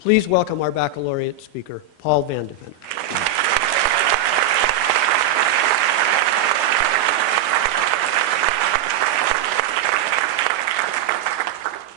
Please welcome our baccalaureate speaker, Paul Van de Ven.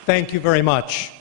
Thank you very much.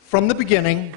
From the beginning,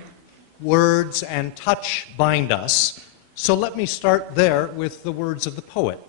words and touch bind us, so let me start there with the words of the poet.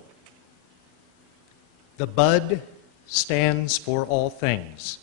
The bud stands for all things,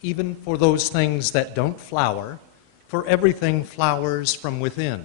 even for those things that don't flower, for everything flowers from within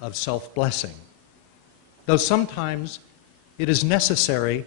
of self-blessing. Though sometimes it is necessary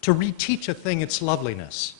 to reteach a thing its loveliness,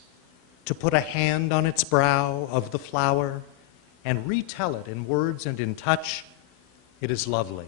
to put a hand on its brow of the flower and retell it in words and in touch, it is lovely,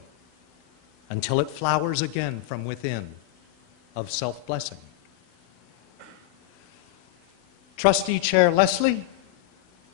until it flowers again from within of self-blessing. Trustee Chair Leslie,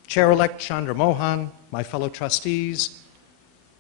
Chair-elect Chandra Mohan, my fellow trustees,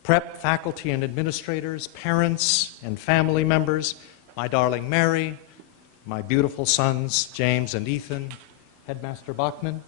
prep faculty and administrators, parents and family members, my darling Mary, my beautiful sons James and Ethan, Headmaster Bachman,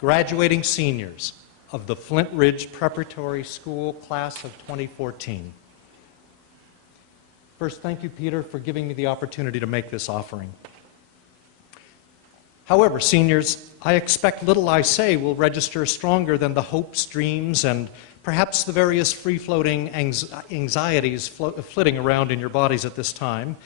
graduating seniors of the Flint Ridge Preparatory School class of 2014. First, thank you, Peter, for giving me the opportunity to make this offering. However, seniors, I expect little I say will register stronger than the hopes, dreams, and perhaps the various free-floating anxieties flitting around in your bodies at this time.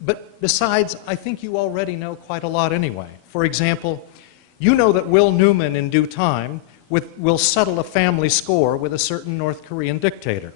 But besides, I think you already know quite a lot anyway. For example, you know that Will Newman in due time will settle a family score with a certain North Korean dictator.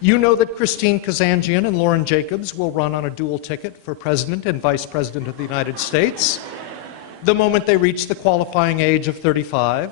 You know that Christine Kazanjian and Lauren Jacobs will run on a dual ticket for President and Vice President of the United States the moment they reach the qualifying age of 35,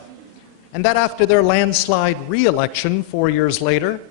and that after their landslide re-election 4 years later,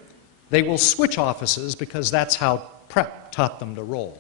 they will switch offices because that's how prep taught them to roll.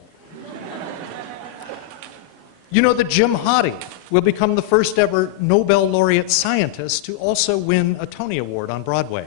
You know that Jim Hoddy will become the first ever Nobel laureate scientist to also win a Tony Award on Broadway.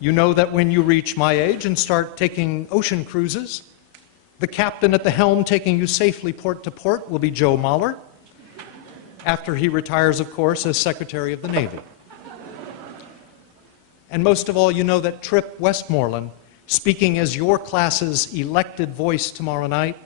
You know that when you reach my age and start taking ocean cruises, the captain at the helm taking you safely port to port will be Joe Mahler, after he retires, of course, as Secretary of the Navy. And most of all, you know that Trip Westmoreland, speaking as your class's elected voice tomorrow night,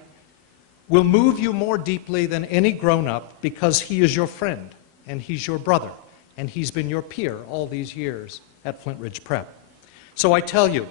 will move you more deeply than any grown-up because he is your friend, and he's your brother, and he's been your peer all these years at Flint Ridge Prep. So I tell you,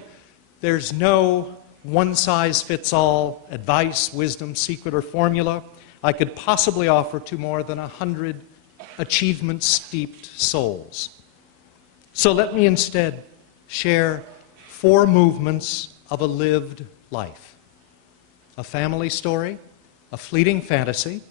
there's no one-size-fits-all advice, wisdom, secret, or formula I could possibly offer to more than 100 achievement-steeped souls. So let me instead share 4 movements of a lived life: a family story, a fleeting fantasy,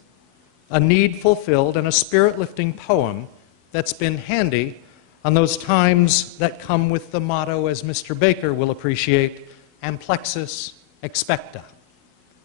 a need fulfilled, and a spirit-lifting poem that's been handy on those times that come with the motto, as Mr. Baker will appreciate, amplexus expecta,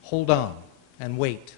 hold on and wait.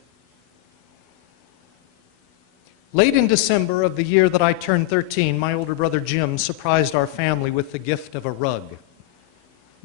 Late in December of the year that I turned 13, my older brother Jim surprised our family with the gift of a rug.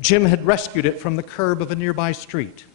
Jim had rescued it from the curb of a nearby street.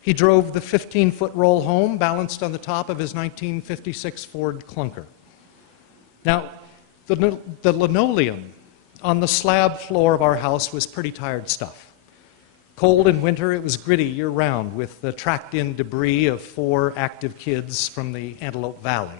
He drove the 15-foot roll home, balanced on the top of his 1956 Ford Clunker. Now, the linoleum on the slab floor of our house was pretty tired stuff. Cold in winter, it was gritty year-round with the tracked-in debris of 4 active kids from the Antelope Valley.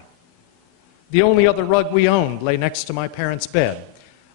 The only other rug we owned lay next to my parents' bed,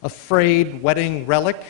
a frayed wedding relic.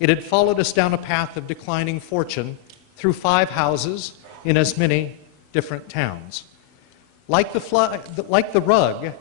It had followed us down a path of declining fortune through 5 houses in as many different towns. Like the rug,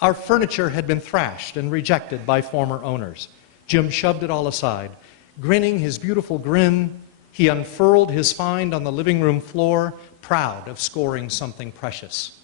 our furniture had been thrashed and rejected by former owners. Jim shoved it all aside. Grinning his beautiful grin, he unfurled his find on the living room floor, proud of scoring something precious.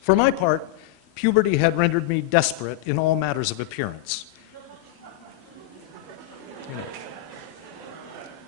For my part, puberty had rendered me desperate in all matters of appearance.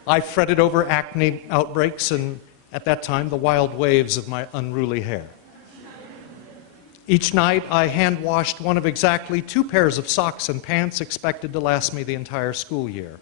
I fretted over acne outbreaks and, at that time, the wild waves of my unruly hair. Each night, I hand-washed one of exactly 2 pairs of socks and pants expected to last me the entire school year.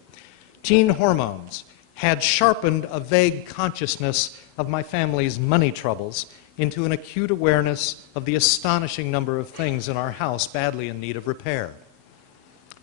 Teen hormones had sharpened a vague consciousness of my family's money troubles into an acute awareness of the astonishing number of things in our house badly in need of repair.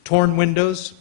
Torn windows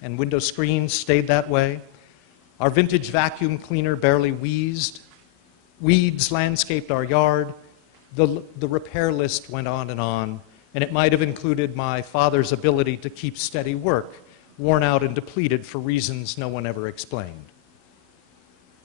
and window screens stayed that way. Our vintage vacuum cleaner barely wheezed. Weeds landscaped our yard. The repair list went on, and it might have included my father's ability to keep steady work, worn out and depleted for reasons no one ever explained.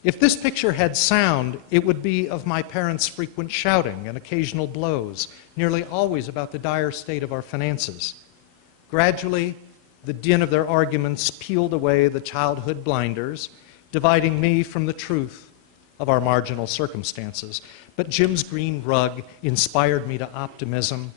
If this picture had sound, it would be of my parents' frequent shouting and occasional blows, nearly always about the dire state of our finances. Gradually, the din of their arguments peeled away the childhood blinders, dividing me from the truth of our marginal circumstances. But Jim's green rug inspired me to optimism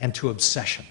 and to obsession.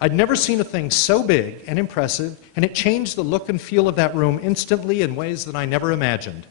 I'd never seen a thing so big and impressive, and it changed the look and feel of that room instantly in ways that I never imagined.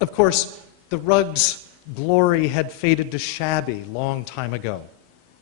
Of course, the rug's glory had faded to shabby long time ago,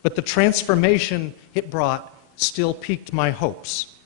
but the transformation it brought still piqued my hopes.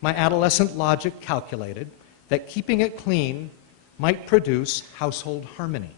My adolescent logic calculated that keeping it clean might produce household harmony.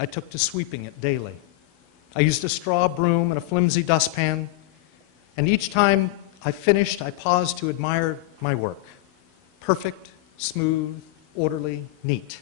I took to sweeping it daily. I used a straw broom and a flimsy dustpan, and each time I finished, I paused to admire my work. Perfect, smooth, orderly, neat.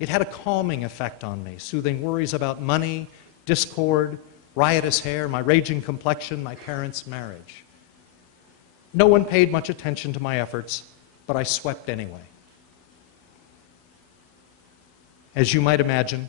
It had a calming effect on me, soothing worries about money, discord, riotous hair, my raging complexion, my parents' marriage. No one paid much attention to my efforts, but I swept anyway. As you might imagine,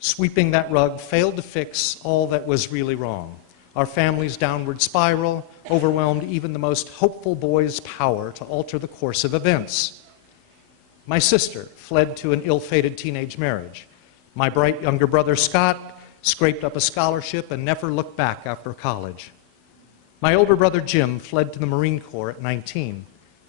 sweeping that rug failed to fix all that was really wrong. Our family's downward spiral overwhelmed even the most hopeful boy's power to alter the course of events. My sister fled to an ill-fated teenage marriage. My bright younger brother Scott scraped up a scholarship and never looked back after college. My older brother Jim fled to the Marine Corps at 19,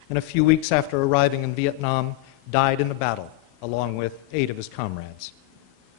and a few weeks after arriving in Vietnam, died in a battle, along with 8 of his comrades.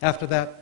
After that,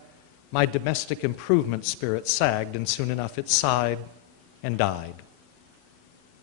my domestic improvement spirit sagged, and soon enough it sighed and died.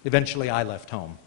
Eventually, I left home.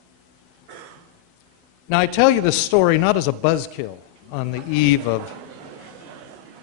Now, I tell you this story not as a buzzkill on the eve of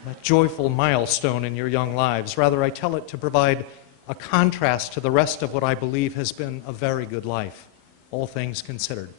a joyful milestone in your young lives. Rather, I tell it to provide a contrast to the rest of what I believe has been a very good life, all things considered.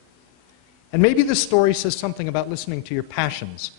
And maybe this story says something about listening to your passions.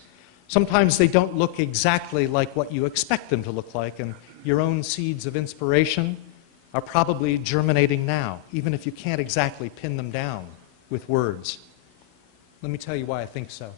Sometimes they don't look exactly like what you expect them to look like, and your own seeds of inspiration are probably germinating now, even if you can't exactly pin them down with words. Let me tell you why I think so.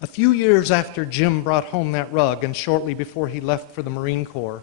A few years after Jim brought home that rug, and shortly before he left for the Marine Corps,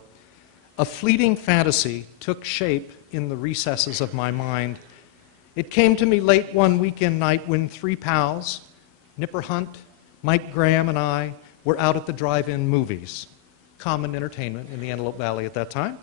a fleeting fantasy took shape in the recesses of my mind. It came to me late one weekend night when 3 pals, Nipper Hunt, Mike Graham, and I were out at the drive-in movies, common entertainment in the Antelope Valley at that time.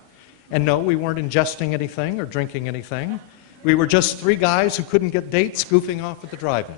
And no, we weren't ingesting anything or drinking anything. We were just 3 guys who couldn't get dates goofing off at the drive-in.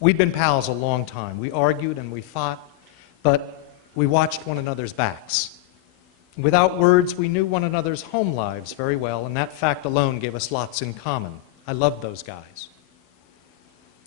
We'd been pals a long time. We argued and we fought, but we watched one another's backs. Without words, we knew one another's home lives very well, and that fact alone gave us lots in common. I loved those guys.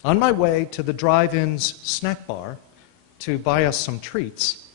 On my way to the drive-in's snack bar to buy us some treats,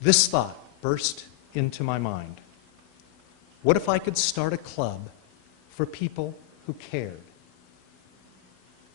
this thought burst into my mind. What if I could start a club for people who cared?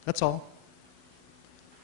That's all.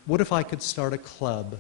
What if I could start a club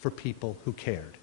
for people who cared?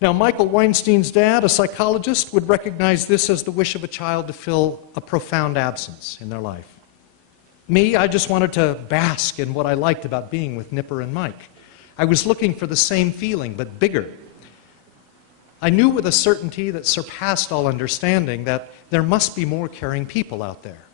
Now, Michael Weinstein's dad, a psychologist, would recognize this as the wish of a child to fill a profound absence in their life. Me, I just wanted to bask in what I liked about being with Nipper and Mike. I was looking for the same feeling, but bigger. I knew with a certainty that surpassed all understanding that there must be more caring people out there.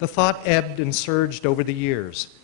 The thought ebbed and surged over the years.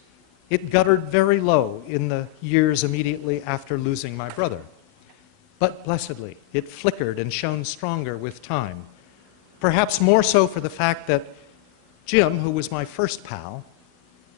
It guttered very low in the years immediately after losing my brother. But blessedly, it flickered and shone stronger with time. Perhaps more so for the fact that Jim, who was my first pal,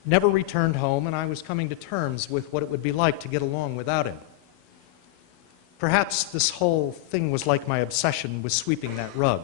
never returned home, and I was coming to terms with what it would be like to get along without him. Perhaps this whole thing was like my obsession with sweeping that rug,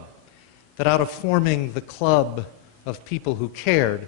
that out of forming the club of people who cared,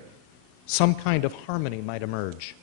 some kind of harmony might emerge.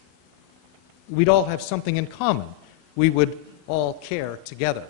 We'd all have something in common. We would all care together.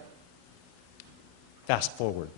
Fast forward.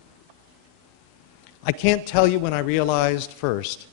I can't tell you when I realized first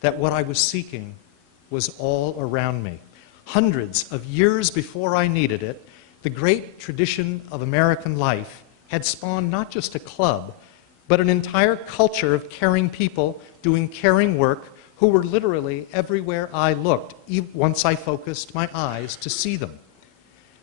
that what I was seeking was all around me. Hundreds of years before I needed it, the great tradition of American life had spawned not just a club, but an entire culture of caring people doing caring work who were literally everywhere I looked, once I focused my eyes to see them.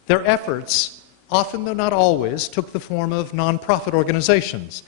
Their efforts, often though not always, took the form of nonprofit organizations,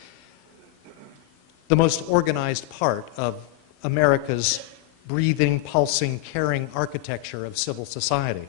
the most organized part of America's breathing, pulsing, caring architecture of civil society.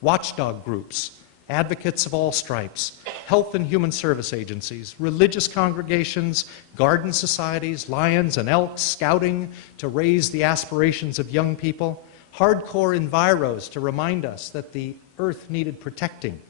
Watchdog groups, advocates of all stripes, health and human service agencies, religious congregations, garden societies, lions and elks, scouting to raise the aspirations of young people, hardcore enviros to remind us that the earth needed protecting,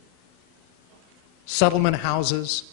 settlement houses,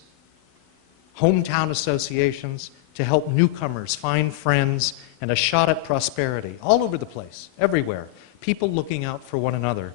hometown associations to help newcomers find friends and a shot at prosperity, all over the place, everywhere, people looking out for one another.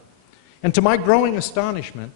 And to my growing astonishment,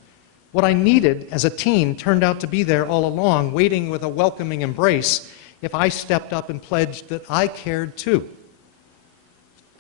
what I needed as a teen turned out to be there all along, waiting with a welcoming embrace if I stepped up and pledged that I cared too.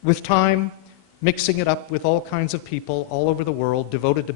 With time, mixing it up with all kinds of people all over the world devoted to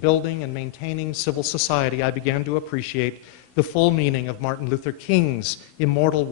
building and maintaining civil society, I began to appreciate the full meaning of Martin Luther King's immortal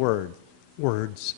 words.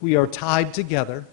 We are tied together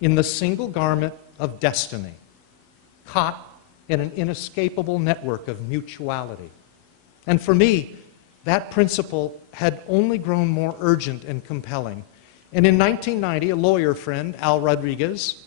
in the single garment of destiny, caught in an inescapable network of mutuality. And for me, that principle had only grown more urgent and compelling. And in 1990, a lawyer friend, Al Rodriguez,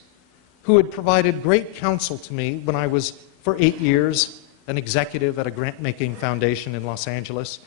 who had provided great counsel to me when I was, for 8 years, an executive at a grant-making foundation in Los Angeles,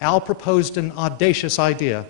Al proposed an audacious idea.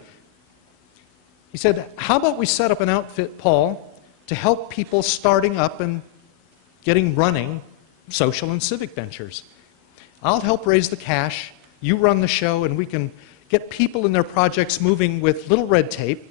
He said, how about we set up an outfit, Paul, to help people starting up and getting running social and civic ventures. I'll help raise the cash, you run the show, and we can get people in their projects moving with little red tape,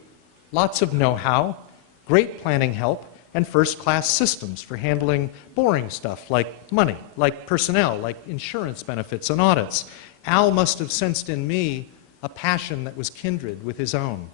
lots of know-how, great planning help, and first-class systems for handling boring stuff like money, like personnel, like insurance benefits and audits. Al must have sensed in me a passion that was kindred with his own.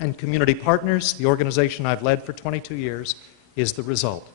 And Community Partners, the organization I've led for 22 years, is the result.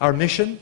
Our mission: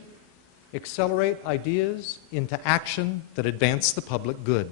accelerate ideas into action that advance the public good.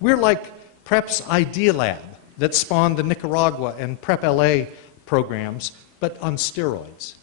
We're like PrEP's Idea Lab that spawned the Nicaragua and PrEP LA programs, but on steroids.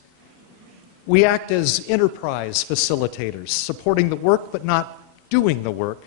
We act as enterprise facilitators, supporting the work but not doing the work.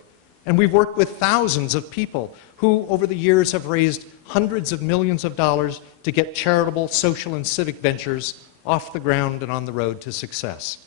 And we've worked with thousands of people who, over the years, have raised hundreds of millions of dollars to get charitable, social, and civic ventures off the ground and on the road to success.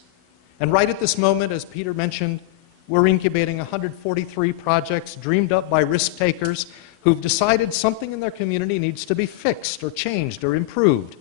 And right at this moment, as Peter mentioned, we're incubating 143 projects dreamed up by risk takers who've decided something in their community needs to be fixed or changed or improved.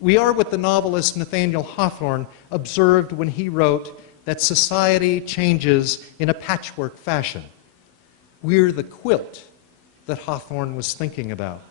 We are what the novelist Nathaniel Hawthorne observed when he wrote that society changes in a patchwork fashion. We're the quilt that Hawthorne was thinking about.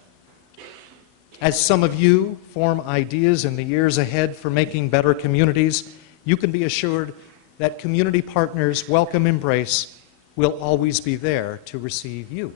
As some of you form ideas in the years ahead for making better communities, you can be assured that Community Partners' welcome embrace will always be there to receive you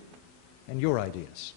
and your ideas.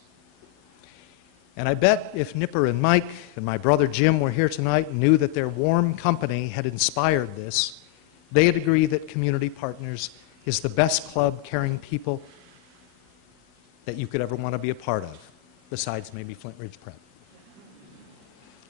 And I bet if Nipper and Mike and my brother Jim were here tonight and knew that their warm company had inspired this, they'd agree that Community Partners is the best club caring people that you could ever want to be a part of, besides maybe Flint Ridge Prep.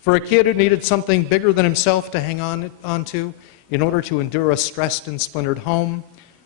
For a kid who needed something bigger than himself to hang on to in order to endure a stressed and splintered home,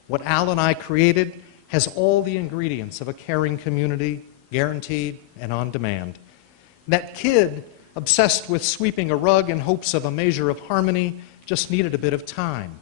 what Al and I created has all the ingredients of a caring community, guaranteed and on demand. That kid, obsessed with sweeping a rug in hopes of a measure of harmony, just needed a bit of time.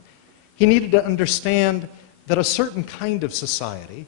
He needed to understand that a certain kind of society,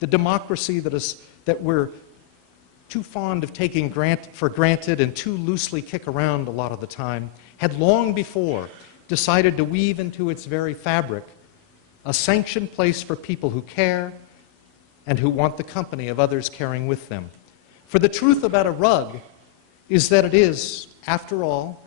the democracy that we're too fond of taking for granted and too loosely kick around a lot of the time, had long before decided to weave into its very fabric a sanctioned place for people who care and who want the company of others caring with them. For the truth about a rug is that it is, after all,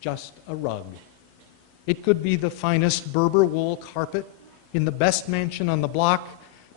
just a rug. It could be the finest Berber wool carpet in the best mansion on the block,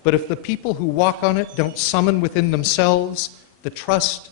but if the people who walk on it don't summon within themselves the trust,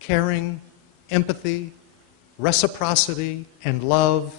caring, empathy, reciprocity, and love,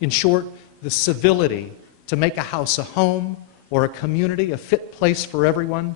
in short, the civility to make a house a home or a community a fit place for everyone,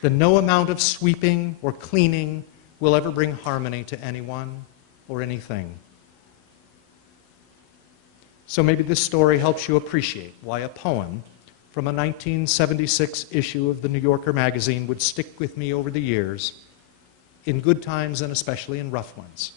then no amount of sweeping or cleaning will ever bring harmony to anyone or anything. So maybe this story helps you appreciate why a poem from a 1976 issue of the New Yorker magazine would stick with me over the years, in good times and especially in rough ones.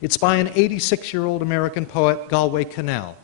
It's by an 86-year-old American poet, Galway Kinnell,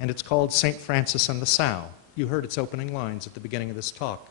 and it's called St. Francis and the Sow. You heard its opening lines at the beginning of this talk.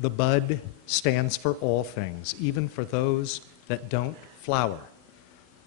The bud stands for all things, even for those that don't flower.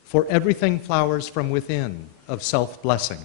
For everything flowers from within of self-blessing,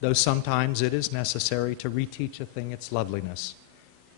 though sometimes it is necessary to reteach a thing its loveliness,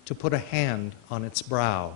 to put a hand on its brow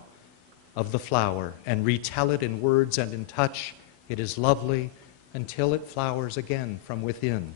of the flower and retell it in words and in touch, it is lovely until it flowers again from within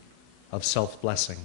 of self-blessing.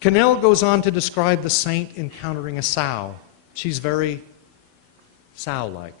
Kinnell goes on to describe the saint encountering a sow. She's very sow-like.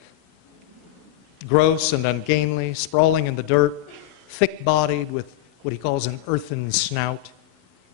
Gross and ungainly, sprawling in the dirt, thick-bodied with what he calls an earthen snout,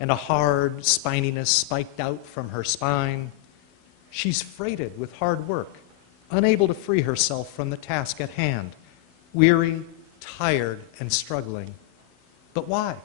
and a hard spininess spiked out from her spine. She's freighted with hard work, unable to free herself from the task at hand, weary, tired, and struggling. But why?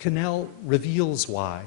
Kinnell reveals why.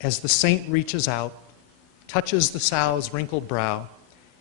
As the saint reaches out, touches the sow's wrinkled brow,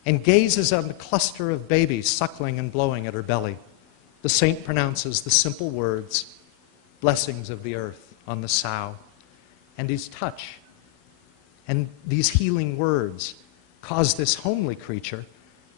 and gazes on the cluster of babies suckling and blowing at her belly, the saint pronounces the simple words, blessings of the earth on the sow. And his touch and these healing words cause this homely creature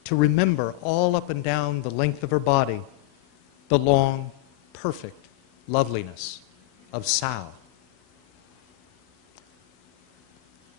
to remember all up and down the length of her body the long, perfect loveliness of sow.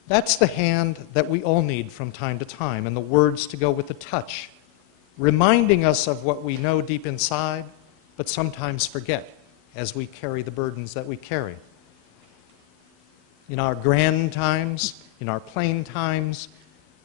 That's the hand that we all need from time to time, and the words to go with the touch, reminding us of what we know deep inside, but sometimes forget as we carry the burdens that we carry. In our grand times, in our plain times,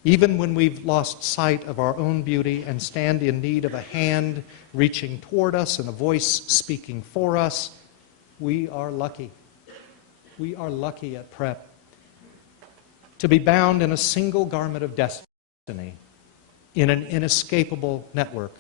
even when we've lost sight of our own beauty and stand in need of a hand reaching toward us and a voice speaking for us, we are lucky. We are lucky at Prep to be bound in a single garment of destiny, in an inescapable network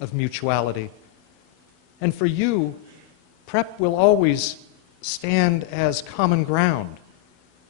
of mutuality. And for you, Prep will always stand as common ground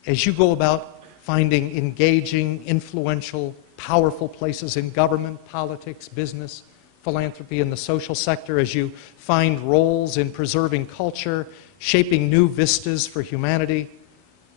as you go about finding engaging, influential, powerful places in government, politics, business, philanthropy, and the social sector, as you find roles in preserving culture, shaping new vistas for humanity,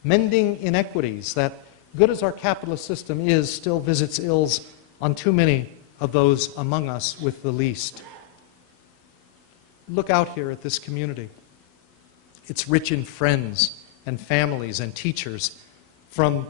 mending inequities that, good as our capitalist system is, still visits ills on too many of those among us with the least. Look out here at this community. It's rich in friends and families and teachers, from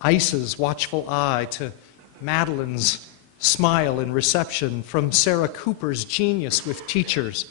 Ice's watchful eye to Madeline's smile in reception, from Sarah Cooper's genius with teachers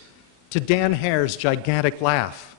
to Dan Hare's gigantic laugh,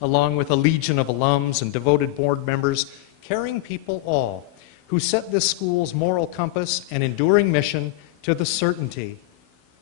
along with a legion of alums and devoted board members, caring people all, who set this school's moral compass and enduring mission to the certainty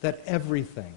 that everything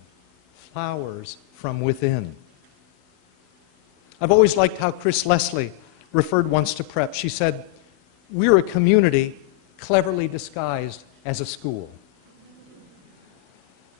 flowers from within. I've always liked how Chris Leslie referred once to Prep. She said, "We're a community cleverly disguised as a school."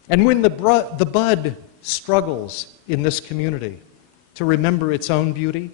And when the bud struggles in this community to remember its own beauty,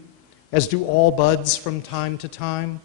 as do all buds from time to time,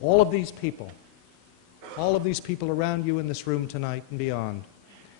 all of these people around you in this room tonight and beyond,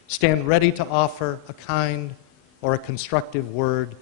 stand ready to offer a kind or a constructive word,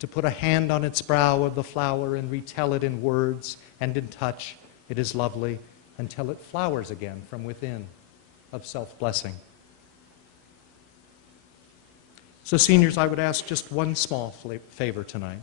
to put a hand on its brow of the flower and retell it in words and in touch. It is lovely until it flowers again from within of self-blessing. So seniors, I would ask just one small favor tonight.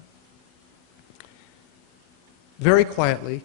Very quietly,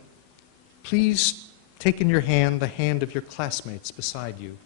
please take in your hand the hand of your classmates beside you.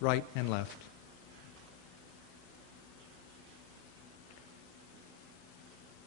right and left.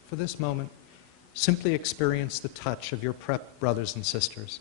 For this moment, simply experience the touch of your prep brothers and sisters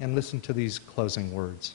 and listen to these closing words.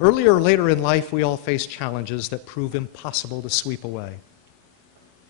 Earlier or later in life, we all face challenges that prove impossible to sweep away.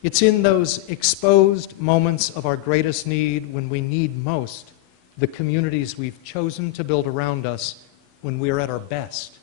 It's in those exposed moments of our greatest need, when we need most the communities we've chosen to build around us, when we are at our best.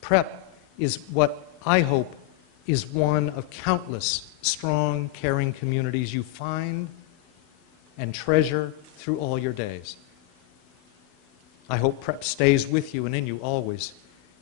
Prep is what I hope is one of countless strong, caring communities you find and treasure through all your days. I hope Prep stays with you and in you always.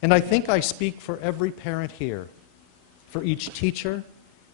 And I think I speak for every parent here, for each teacher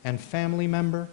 and family member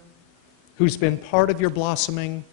who's been part of your blossoming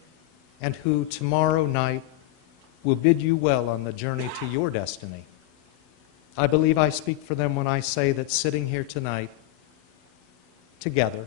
and who tomorrow night will bid you well on the journey to your destiny. I believe I speak for them when I say that sitting here tonight, together,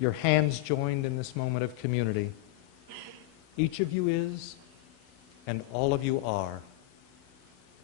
your hands joined in this moment of community, each of you is, and all of you are,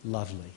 lovely.